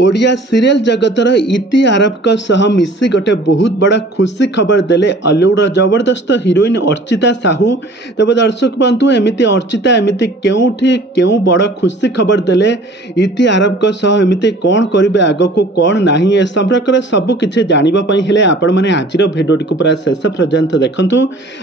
Odia serial जगतर इति आरब सह मिसी गोटे बहुत बड़ा खुशी खबर देले हॉलीवुड जबरदस्त हिरोइन अर्चिता साहू। तब दर्शक बंधु एमती अर्चिता एमती केउठी केउ बड़ खुशी खबर देले इति आरब सह एमती कौन करेंगे आग को कौन ना ए संपर्क में सबकि जानापी आपण मैंने आज भिडियोटी को पूरा शेष पर्यंत देखूँ।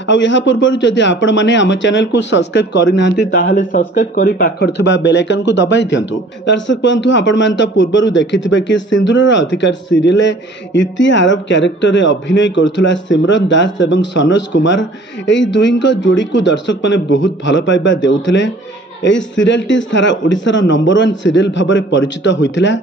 आया पूर्व जदि आपण मैंने आम चैनल को सब्सक्राइब करना सब्सक्राइब कर पाखर बेल आइकन को दबाई दिंतु। दर्शक बंधु आपण मैंने तो पूर्व देखिथिबे कि सिंदूरर अधिकार सीरियल इति आरब क्यारेक्टर रे अभिनय करुथुला सिमरन दास एवं सनोज कुमार। एई दुईंक जोड़ी को दर्शक माने बहुत भल पाइबा देउथिले। यही सीरियलटी सारा ओडिशार नंबर 1 सीरियल भाव में परिचित होता।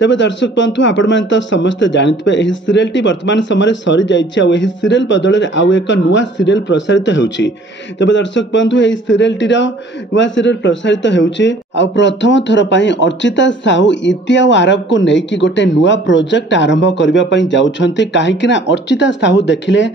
तेज दर्शक बंधु आपण मैंने तो समस्ते जानते यह सीरियलटी वर्तमान समय सरी जाइए सीरियल बदल में आउ एक नुआ सीरियल प्रसारित होती। तेज दर्शक बंधु यह सीरियलटीर नुआ सीरियल प्रसारित होती। प्रथम थर पर अर्चिता साहू इति आरब को लेकिन गोटे नुआ प्रोजेक्ट आरंभ करने जाऊँगी। कहीं अर्चिता साहू देखिले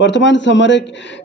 वर्तमान समय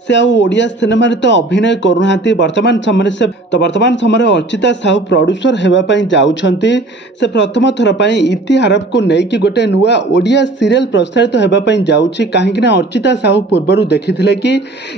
से आडिया सिनेमा तो अभिनय करूना। वर्तमान समय से वर्तमान समय अर्चिता साहू प्रोड्यूसर होगापी जाऊँगी। से प्रथम थर पर इति आरब को लेकिन गोटे नुआ ओडिया सीरियल प्रसारित होगापी जाऊँगी। कहीं अर्चिता साहू पूर्वर देखी कि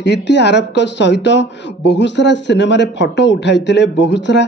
इति आरब सहित बहुत सारा सिनेमा फोटो उठाई बहुत सारा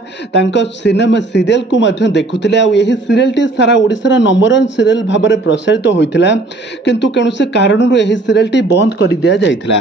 सिनेमा सीरियल को देखुले। यही सीरियलटी सारा ओडिशार नंबर 1 सीरियल भाव में प्रसारित होता किंतु कौन कारण यही सीरियलटी बंद कर दि जाइथिला।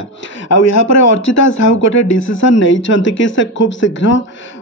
यापर अर्चिता साहू गोटे डिसीजन नहीं कि से खूब शीघ्र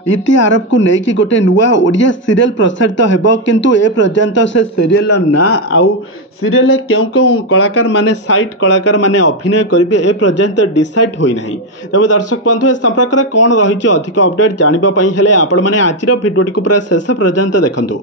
इति आरब को लेकिन गोटे नुआ ओडिया सीरियल प्रसारित होब किंतु ए पर्यंत से सीरियल ना आउ सीरियल क्यों क्यों कलाकार माने साइट कलाकार माने अभिनय करेंगे ए पर्यंत डिसाइड होना। तब दर्शक बंधु ए संपर्क में कौन रही अधिक अपडेट जानापी हेले आपण मैंने आज भिडियोटी को पूरा शेष पर्यंत देखूँ।